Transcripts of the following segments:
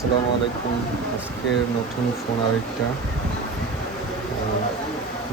আসসালামু আলাইকুম। আজকে নতুন ফোন আরেকটা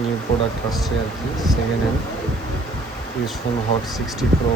নিউ প্রোডাক্ট আসছে আর কি, second hand use phone hot 60 Pro।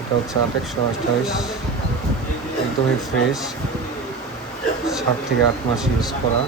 এটা হচ্ছে 8/128, একদমই ফ্রেশ, 7 থেকে 8 মাস ইউজ করা,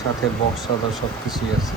সাথে বক্স আদার সব কিছুই আছে।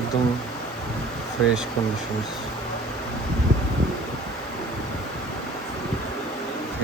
একদম ফ্রেশ কন্ডিশনস।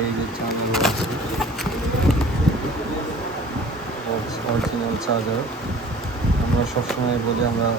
এই যে চার্জার রয়েছে, অরিজিনাল চার্জার। আমরা সবসময় বলি আমরা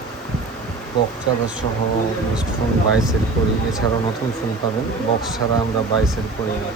বক্স চার্জার সহ ইউজড ফোন বাই সেল করি, এছাড়াও নতুন ফোন পাবেন। বক্স ছাড়া আমরা বাই সেল করি না।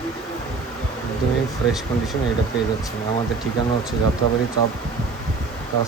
একদমই ফ্রেশ কন্ডিশন এটা পেয়ে যাচ্ছেন। আমাদের ঠিকানা হচ্ছে যাত্রাবাড়ি চাপ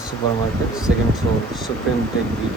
super market, second floor, supreme tech B.